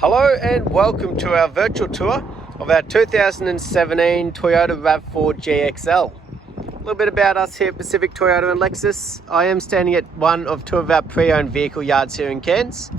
Hello and welcome to our virtual tour of our 2017 Toyota RAV4 GXL. A little bit about us here at Pacific Toyota and Lexus. I am standing at one of two of our pre-owned vehicle yards here in Cairns,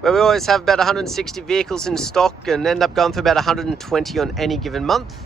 where we always have about 160 vehicles in stock and end up going through about 120 on any given month.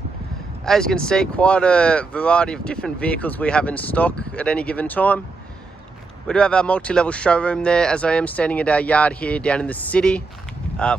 As you can see, quite a variety of different vehicles we have in stock at any given time. We do have our multi-level showroom there, as I am standing at our yard here down in the city.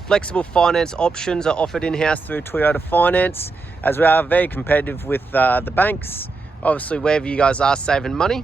Flexible finance options are offered in-house through Toyota Finance, as we are very competitive with the banks, obviously wherever you guys are saving money.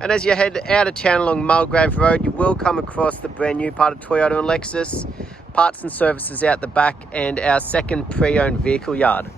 And as you head out of town along Mulgrave Road, you will come across the brand new part of Toyota and Lexus, parts and services out the back, and our second pre-owned vehicle yard.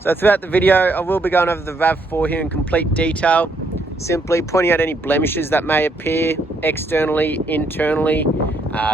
So throughout the video, I will be going over the RAV4 here in complete detail, simply pointing out any blemishes that may appear externally, internally,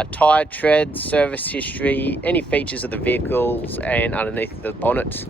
tyre tread, service history, any features of the vehicles and underneath the bonnet.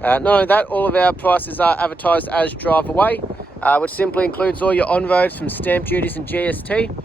Knowing that, all of our prices are advertised as drive away, which simply includes all your on-roads from stamp duties and GST,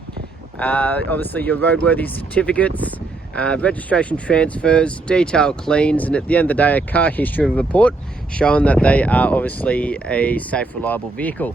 obviously your roadworthy certificates, registration transfers, detail cleans, and at the end of the day a car history report showing that they are obviously a safe, reliable vehicle.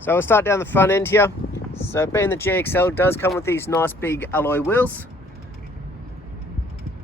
So we'll start down the front end here. So being the GXL does come with these nice big alloy wheels,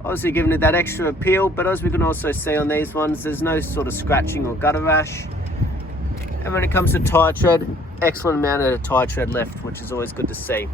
obviously giving it that extra appeal, but as we can also see on these ones, there's no sort of scratching or gutter rash. And when it comes to tyre tread, excellent amount of tyre tread left, which is always good to see.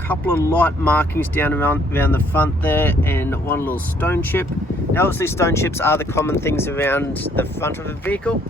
Couple of light markings down around the front there, and one little stone chip. Now obviously stone chips are the common things around the front of a vehicle,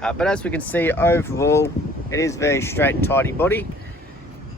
but as we can see overall it is very straight and tidy body.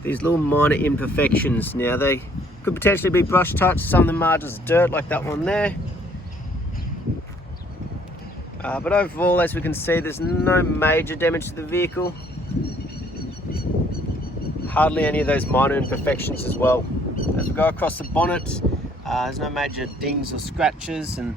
These little minor imperfections, now they could potentially be brush touch, some of them are just dirt like that one there, but overall as we can see there's no major damage to the vehicle. Hardly any of those minor imperfections as well. As we go across the bonnet, there's no major dings or scratches, and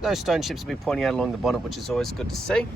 no stone chips will be pointing out along the bonnet, which is always good to see.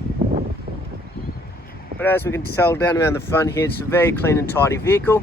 But as we can tell down around the front here, it's a very clean and tidy vehicle.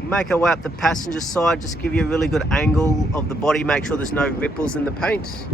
Make our way up the passenger side, just give you a really good angle of the body, make sure there's no ripples in the paint,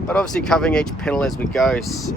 but obviously covering each panel as we go. So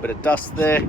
bit of dust there.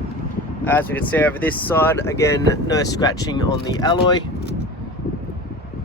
As we can see over this side, again, no scratching on the alloy,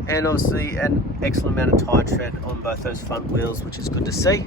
and obviously an excellent amount of tyre tread on both those front wheels, which is good to see.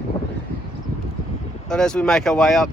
But as we make our way up,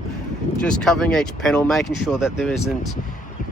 just covering each panel, making sure that there isn't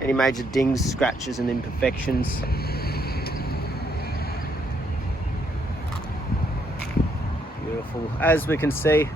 any major dings, scratches and imperfections. Beautiful. As we can see,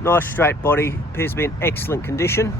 nice straight body, appears to be in excellent condition.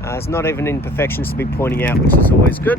There's not even imperfections to be pointing out, which is always good.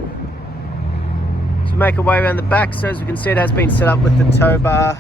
So make our way around the back. So as we can see, it has been set up with the tow bar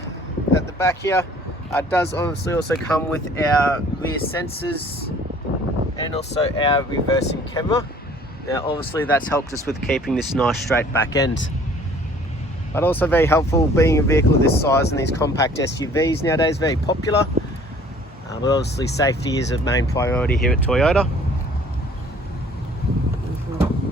at the back here. It does obviously also come with our rear sensors and also our reversing camera. Now obviously that's helped us with keeping this nice straight back end. But also very helpful, being a vehicle of this size and these compact SUVs nowadays, very popular. But obviously safety is a main priority here at Toyota.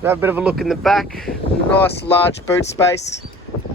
So have a bit of a look in the back. Nice large boot space.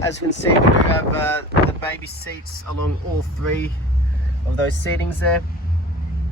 As you can see, we do have the baby seats along all three of those seatings there.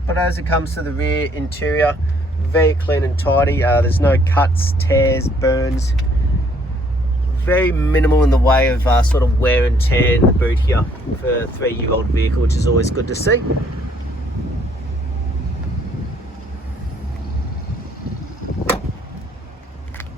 But as it comes to the rear interior, very clean and tidy. There's no cuts, tears, burns. Very minimal in the way of sort of wear and tear in the boot here for a 3-year-old vehicle, which is always good to see.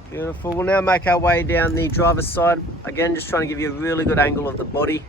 Beautiful. We'll now make our way down the driver's side. Again, just trying to give you a really good angle of the body,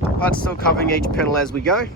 but still covering each panel as we go.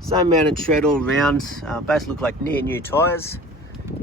Same amount of tread all around. Both look like near new tyres.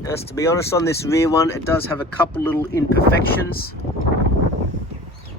As to be honest, on this rear one, it does have a couple little imperfections,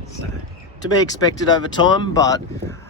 so, to be expected over time, but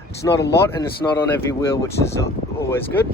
it's not a lot and it's not on every wheel, which is always good.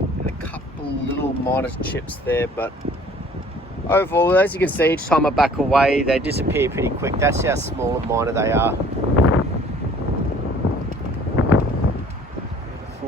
And a couple little minor chips there, but overall, as you can see, each time I back away, they disappear pretty quick. That's how small and minor they are.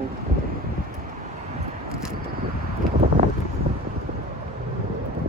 Beautiful.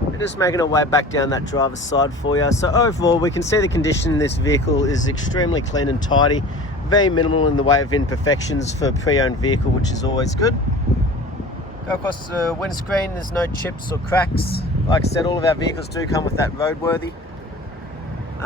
We're just making our way back down that driver's side for you. So overall, we can see the condition in this vehicle is extremely clean and tidy. Very minimal in the way of imperfections for a pre-owned vehicle, which is always good. Go across the windscreen, there's no chips or cracks. Like I said, all of our vehicles do come with that roadworthy.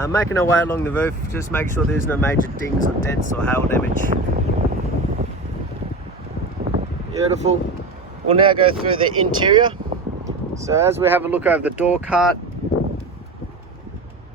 Making our way along the roof, just make sure there's no major dings or dents or hail damage. Beautiful. We'll now go through the interior. So as we have a look over the door cart,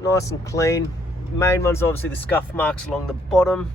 nice and clean. Main one's obviously the scuff marks along the bottom.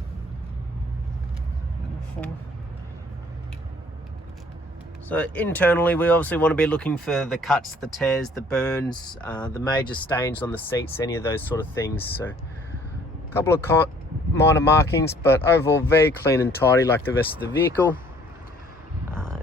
So internally, we obviously want to be looking for the cuts, the tears, the burns, the major stains on the seats, any of those sort of things. So a couple of minor markings, but overall very clean and tidy like the rest of the vehicle.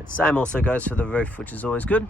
Same also goes for the roof, which is always good.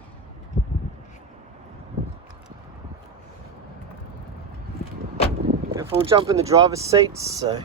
If we'll jump in the driver's seats, so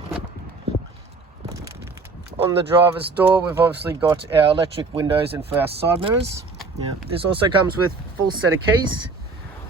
on the driver's door, we've obviously got our electric windows and for our side mirrors. Now, this also comes with full set of keys,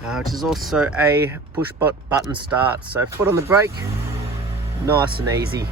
which is also a push button start. So foot on the brake, nice and easy.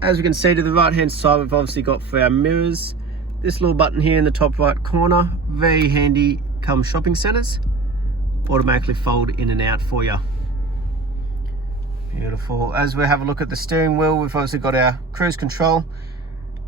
As we can see to the right hand side, we've obviously got for our mirrors, this little button here in the top right corner, very handy come shopping centres, automatically fold in and out for you. Beautiful. As we have a look at the steering wheel, we've obviously got our cruise control,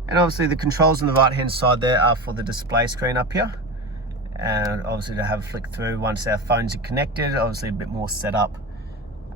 and obviously the controls on the right hand side there are for the display screen up here, and obviously to have a flick through once our phones are connected, obviously a bit more setup.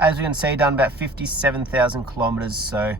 As we can see, done about 57,000 kilometers. So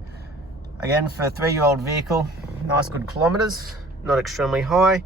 again, for a 3-year-old vehicle, nice good kilometers, not extremely high.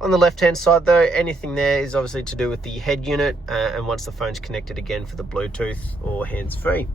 On the left hand side though, anything there is obviously to do with the head unit, and once the phone's connected again for the Bluetooth or hands-free.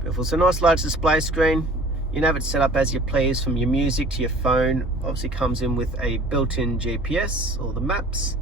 Beautiful. So nice large display screen. You can have it set up as you please, from your music to your phone. Obviously comes in with a built-in GPS or the maps,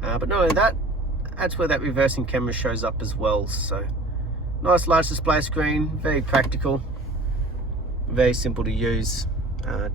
but not only that, that's where that reversing camera shows up as well. So nice large display screen, very practical, very simple to use.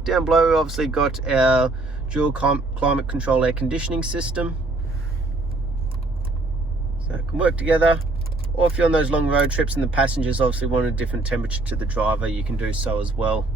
Down below, we obviously got our dual climate control air conditioning system, so it can work together. Or if you're on those long road trips and the passengers obviously want a different temperature to the driver, you can do so as well.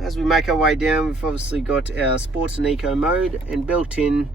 As we make our way down, we've obviously got our sports and eco mode and built-in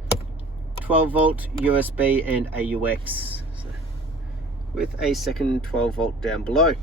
12-volt USB and AUX, so with a second 12-volt down below.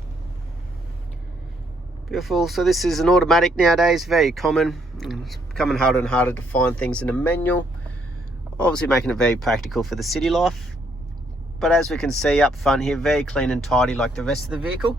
Beautiful. So this is an automatic nowadays, very common. It's becoming harder and harder to find things in a manual. Obviously making it very practical for the city life. But as we can see up front here, very clean and tidy like the rest of the vehicle.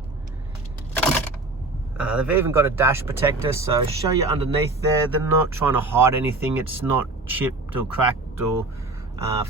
They've even got a dash protector, so show you underneath there. They're not trying to hide anything. It's not chipped or cracked or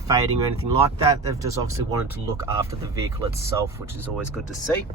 fading or anything like that. They've just obviously wanted to look after the vehicle itself, which is always good to see.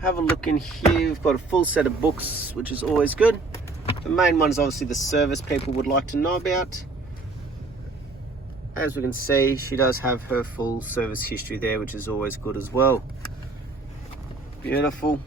Have a look in here. We've got a full set of books, which is always good. The main one is obviously the service people would like to know about. As we can see, she does have her full service history there, which is always good as well. Beautiful.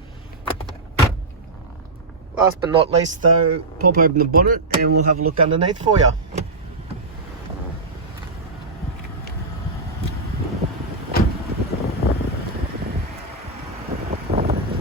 Last but not least though, pop open the bonnet and we'll have a look underneath for you.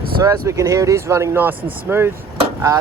So as we can hear, it is running nice and smooth.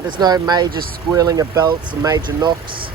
There's no major squealing of belts or major knocks.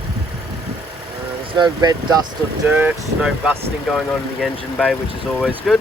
There's no red dust or dirt, no rusting going on in the engine bay, which is always good.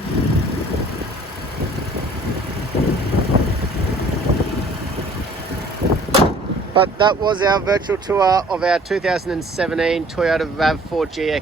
But that was our virtual tour of our 2017 Toyota RAV4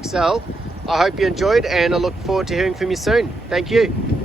GXL. I hope you enjoyed, and I look forward to hearing from you soon. Thank you.